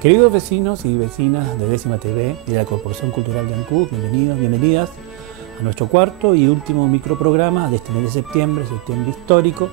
Queridos vecinos y vecinas de Décima TV y de la Corporación Cultural de Ancud, bienvenidos, bienvenidas a nuestro cuarto y último microprograma de este mes de septiembre histórico,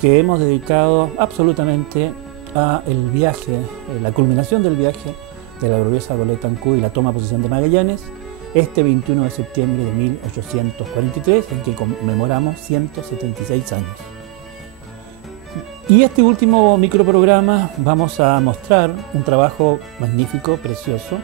que hemos dedicado absolutamente a el viaje, la culminación del viaje de la gloriosa goleta Ancud y la toma de posesión de Magallanes, este 21 de septiembre de 1843, en que conmemoramos 176 años. Y este último microprograma vamos a mostrar un trabajo magnífico, precioso,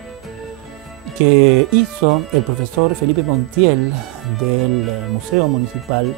que hizo el profesor Felipe Montiel del Museo Municipal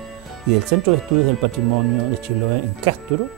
y del Centro de Estudios del Patrimonio de Chiloé en Castro,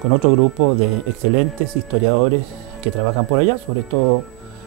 con otro grupo de excelentes historiadores que trabajan por allá, sobre todo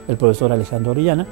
el profesor Alejandro Orellana,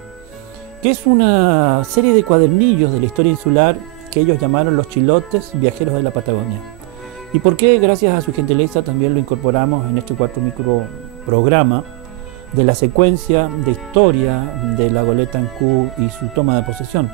que es una serie de cuadernillos de la historia insular que ellos llamaron los chilotes viajeros de la Patagonia. ¿Y por qué? Gracias a su gentileza también lo incorporamos en este cuarto microprograma de la secuencia de historia de la goleta Ancud y su toma de posesión.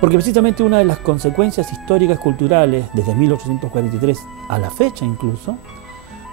Porque precisamente una de las consecuencias históricas culturales desde 1843 a la fecha incluso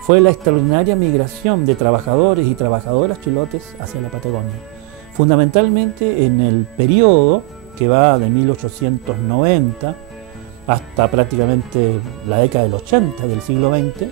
fue la extraordinaria migración de trabajadores y trabajadoras chilotes hacia la Patagonia. Fundamentalmente en el periodo que va de 1890 hasta prácticamente la década del 80 del siglo XX,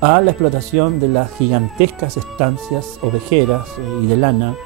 a la explotación de las gigantescas estancias ovejeras y de lana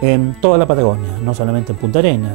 en toda la Patagonia, no solamente en Punta Arenas,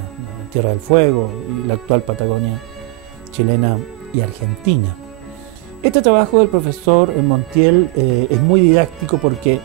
Tierra del Fuego y la actual Patagonia chilena y argentina. Este trabajo del profesor Montiel es muy didáctico porque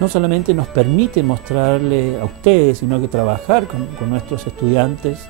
no solamente nos permite mostrarle a ustedes, sino que trabajar con nuestros estudiantes,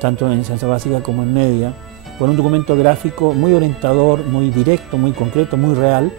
tanto en enseñanza básica como en media, con un documento gráfico muy orientador, muy directo, muy concreto, muy real.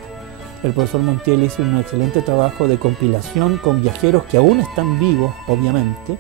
El profesor Montiel hizo un excelente trabajo de compilación con viajeros que aún están vivos, obviamente.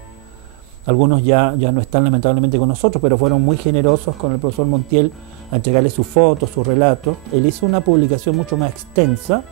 Algunos ya no están lamentablemente con nosotros, pero fueron muy generosos con el profesor Montiel a entregarle sus fotos, sus relatos. Él hizo una publicación mucho más extensa,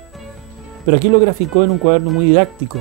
pero aquí lo graficó en un cuaderno muy didáctico,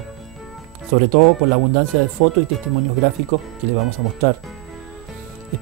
sobre todo por la abundancia de fotos y testimonios gráficos que le vamos a mostrar.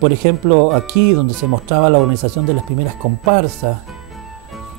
Por ejemplo, aquí donde se mostraba la organización de las primeras comparsas,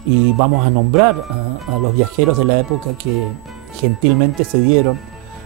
y vamos a nombrar a los viajeros de la época que gentilmente cedieron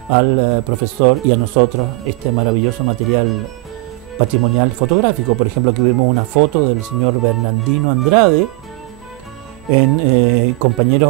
al profesor y a nosotros este maravilloso material patrimonial fotográfico. Por ejemplo, aquí vemos una foto del señor Bernardino Andrade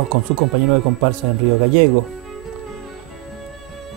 con su compañero de comparsa en Río Gallego.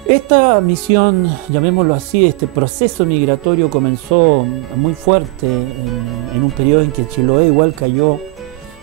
Esta misión, llamémoslo así, este proceso migratorio comenzó muy fuerte en un periodo en que Chiloé igual cayó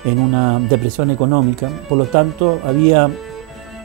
en una depresión económica. Por lo tanto, había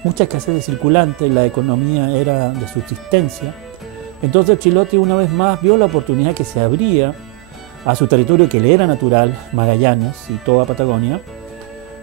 mucha escasez de circulantes, la economía era de subsistencia. Entonces Chilote una vez más vio la oportunidad que se abría a su territorio que le era natural, Magallanes y toda Patagonia,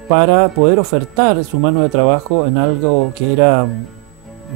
para poder ofertar su mano de trabajo en algo que era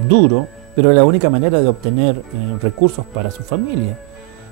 duro, pero la única manera de obtener recursos para su familia,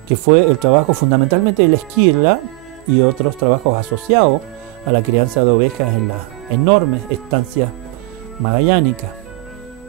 que fue el trabajo fundamentalmente de la esquila y otros trabajos asociados a la crianza de ovejas en las enormes estancias magallánicas.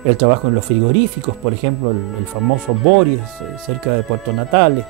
El trabajo en los frigoríficos, por ejemplo, el famoso Boris, cerca de Puerto Natales.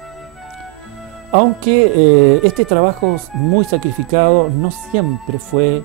Aunque este trabajo muy sacrificado no siempre fue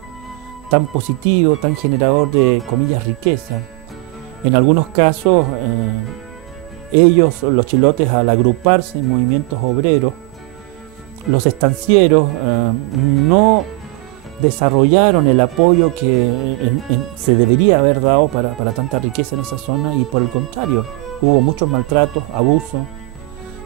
tan positivo, tan generador de, comillas, riqueza. En algunos casos, ellos, los chilotes, al agruparse en movimientos obreros, los estancieros no desarrollaron el apoyo que se debería haber dado para tanta riqueza en esa zona, y por el contrario, hubo muchos maltratos, abusos,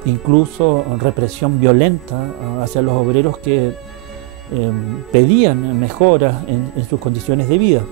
incluso represión violenta hacia los obreros que pedían mejoras en sus condiciones de vida.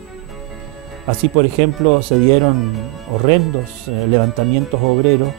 Así, por ejemplo, se dieron horrendos levantamientos obreros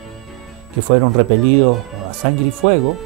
que fueron repelidos a sangre y fuego,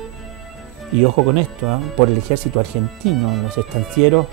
y ojo con esto, por el ejército argentino. Los estancieros,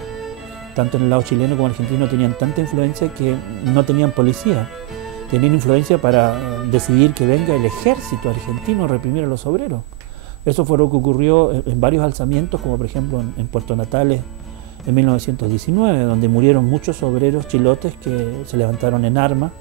tanto en el lado chileno como argentino, tenían tanta influencia que no tenían policía, tenían influencia para decidir que venga el ejército argentino a reprimir a los obreros. Eso fue lo que ocurrió en varios alzamientos, como por ejemplo en Puerto Natales, en 1919, donde murieron muchos obreros chilotes que se levantaron en armas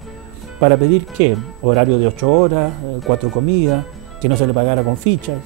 para pedir ¿qué? Horario de 8 horas, 4 comidas, que no se le pagara con fichas.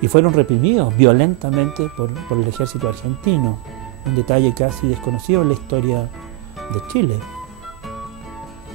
Y fueron reprimidos violentamente por el ejército argentino, un detalle casi desconocido en la historia de Chile.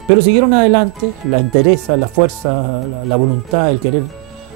Pero siguieron adelante, la entereza, la fuerza, la voluntad, el querer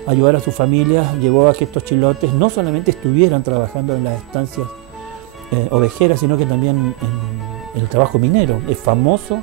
ayudar a sus familias llevó a que estos chilotes no solamente estuvieran trabajando en las estancias ovejeras, sino que también en el trabajo minero. Es famoso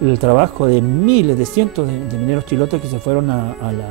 el trabajo de miles, de cientos de mineros chilotes que se fueron a la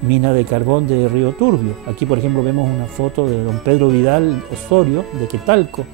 mina de carbón de Río Turbio. Aquí, por ejemplo, vemos una foto de don Pedro Vidal Osorio, de Quetalco,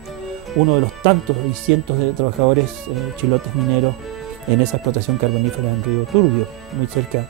uno de los tantos y cientos de trabajadores chilotes mineros en esa explotación carbonífera en Río Turbio, muy cerca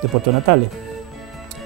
de Puerto Natales.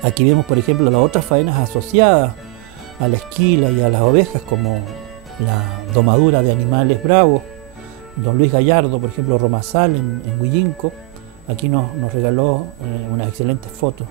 Aquí vemos, por ejemplo, las otras faenas asociadas a la esquila y a las ovejas, como la domadura de animales bravos. Don Luis Gallardo, por ejemplo, Romazal en Huillinco, aquí nos regaló unas excelentes fotos.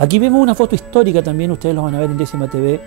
Aquí vemos una foto histórica también, ustedes lo van a ver en Décima TV,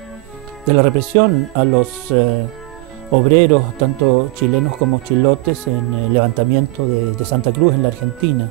de la represión a los obreros, tanto chilenos como chilotes, en el levantamiento de Santa Cruz en la Argentina.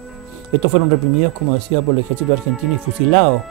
Estos fueron reprimidos, como decía, por el ejército argentino y fusilados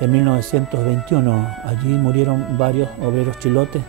en 1921. Allí murieron varios obreros chilotes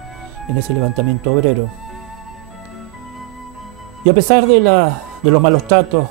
en ese levantamiento obrero. Y a pesar de los malos tratos,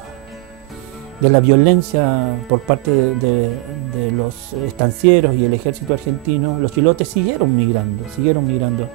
de la violencia por parte de los estancieros y el ejército argentino, los chilotes siguieron migrando.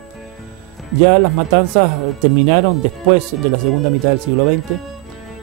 Ya las matanzas terminaron después de la segunda mitad del siglo XX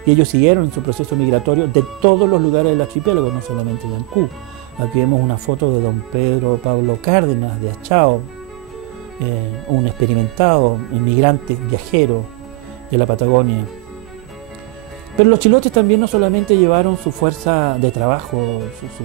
y ellos siguieron en su proceso migratorio de todos los lugares del archipiélago, no solamente de Ancú. Aquí vemos una foto de don Pedro Pablo Cárdenas de Achao, un experimentado inmigrante, viajero de la Patagonia. Pero los chilotes también no solamente llevaron su fuerza de trabajo,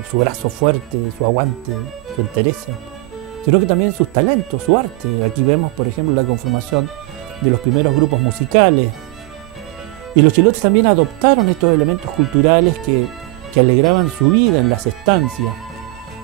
su brazo fuerte, su aguante, su entereza, sino que también sus talentos, su arte. Aquí vemos, por ejemplo, la conformación de los primeros grupos musicales. Y los chilotes también adoptaron estos elementos culturales que alegraban su vida en las estancias.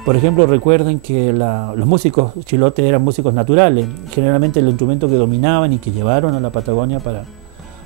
Por ejemplo, recuerden que los músicos chilotes eran músicos naturales, generalmente el instrumento que dominaban y que llevaron a la Patagonia para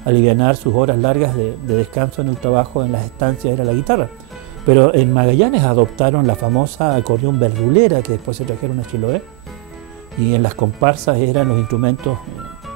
alivianar sus horas largas de descanso en el trabajo en las estancias era la guitarra. Pero en Magallanes adoptaron la famosa acordeón verdulera que después se trajeron a Chiloé, y en las comparsas eran los instrumentos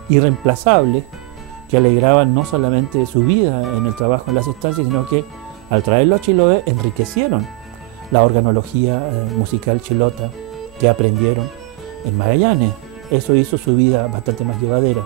irreemplazables que alegraban no solamente su vida en el trabajo en las estancias, sino que al traerlo a Chiloé enriquecieron la organología musical chilota que aprendieron en Magallanes. Eso hizo su vida bastante más llevadera.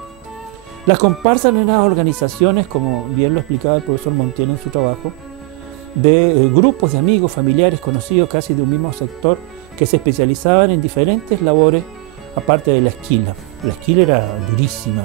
Las comparsas eran organizaciones, como bien lo explicaba el profesor Montiel en su trabajo, de grupos de amigos, familiares, conocidos casi de un mismo sector, que se especializaban en diferentes labores aparte de la esquila. La esquila era durísima.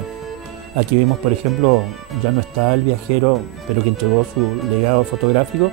Aquí vemos, por ejemplo, ya no está el viajero, pero que entregó su legado fotográfico,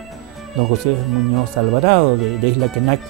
don José Muñoz Alvarado, de Isla Quenac.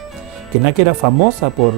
Quenac era famosa por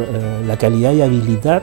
la calidad y habilidad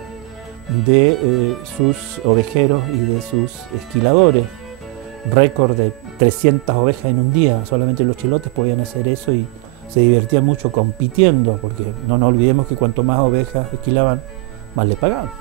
de sus ovejeros y de sus esquiladores. Récord de 300 ovejas en un día, solamente los chilotes podían hacer eso y se divertían mucho compitiendo, porque no nos olvidemos que cuanto más ovejas esquilaban, más le pagaban.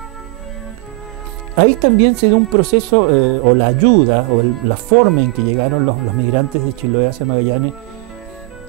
Ahí también se dio un proceso, o la ayuda, o la forma en que llegaron los migrantes de Chiloé hacia Magallanes.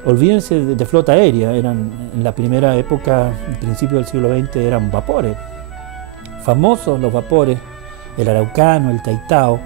Olvídense de flota aérea, eran en la primera época, al principio del siglo XX, eran vapores. Famosos los vapores, el Araucano, el Taitao,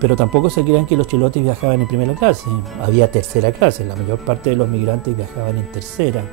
pero tampoco se crean que los chilotes viajaban en primera clase. Había tercera clase, la mayor parte de los migrantes viajaban en tercera,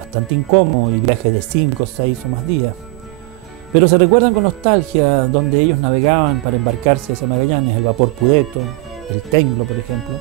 bastante incómodo, y viajes de 5, 6 o más días. Pero se recuerdan con nostalgia donde ellos navegaban para embarcarse hacia Magallanes, el vapor Pudeto, el Tenglo, por ejemplo.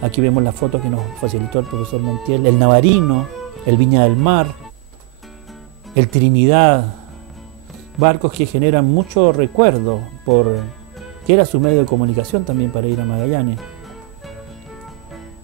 Aquí vemos la foto que nos facilitó el profesor Montiel, el Navarino, el Viña del Mar, el Trinidad, barcos que generan mucho recuerdo que era su medio de comunicación también para ir a Magallanes.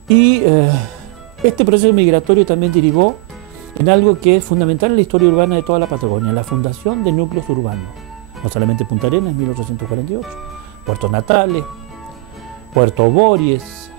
Y este proceso migratorio también derivó en algo que es fundamental en la historia urbana de toda la Patagonia, la fundación de núcleos urbanos. No solamente Punta Arenas en 1848, Puerto Natales, Puerto Bories,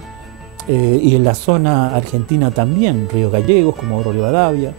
y en la zona argentina también, Río Gallegos, como Oro Rivadavia,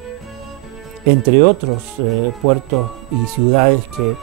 entre otros puertos y ciudades que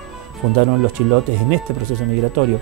fundaron los chilotes en este proceso migratorio.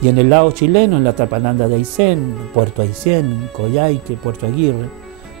Y en el lado chileno, en la Tapananda de Aysén, Puerto Aysén, Coyhaique, Puerto Aguirre,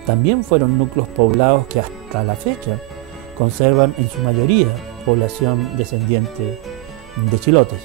también fueron núcleos poblados que hasta la fecha conservan en su mayoría población descendiente de chilotes.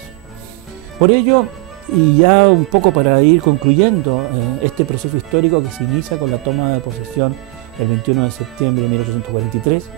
Por ello, Y ya un poco para ir concluyendo este proceso histórico que se inicia con la toma de posesión el 21 de septiembre de 1843,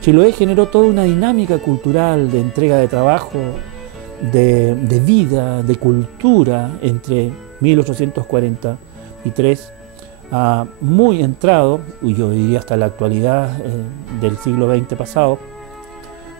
Chiloé generó toda una dinámica cultural de entrega de trabajo, de vida, de cultura entre 1843 a muy entrado, y yo diría hasta la actualidad del siglo XX pasado,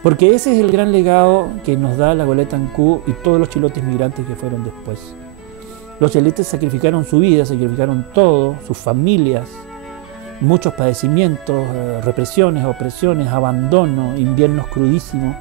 porque ese es el gran legado que nos da la goleta Ancú y todos los chilotes migrantes que fueron después. Los chilotes sacrificaron su vida, sacrificaron todo, sus familias, muchos padecimientos, represiones, opresiones, abandono, inviernos crudísimos,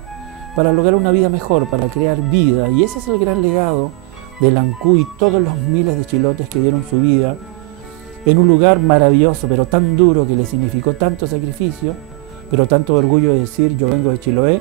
para lograr una vida mejor, para crear vida. Y ese es el gran legado del Ancú y todos los miles de chilotes que dieron su vida en un lugar maravilloso, pero tan duro, que le significó tanto sacrificio, pero tanto orgullo de decir: yo vengo de Chiloé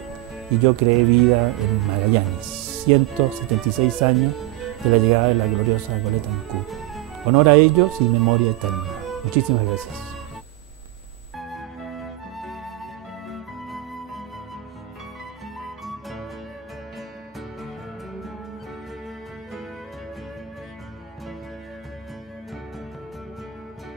y yo creé vida en Magallanes. 176 años de la llegada de la gloriosa goleta Ancú. Honor a ellos y memoria eterna. Muchísimas gracias.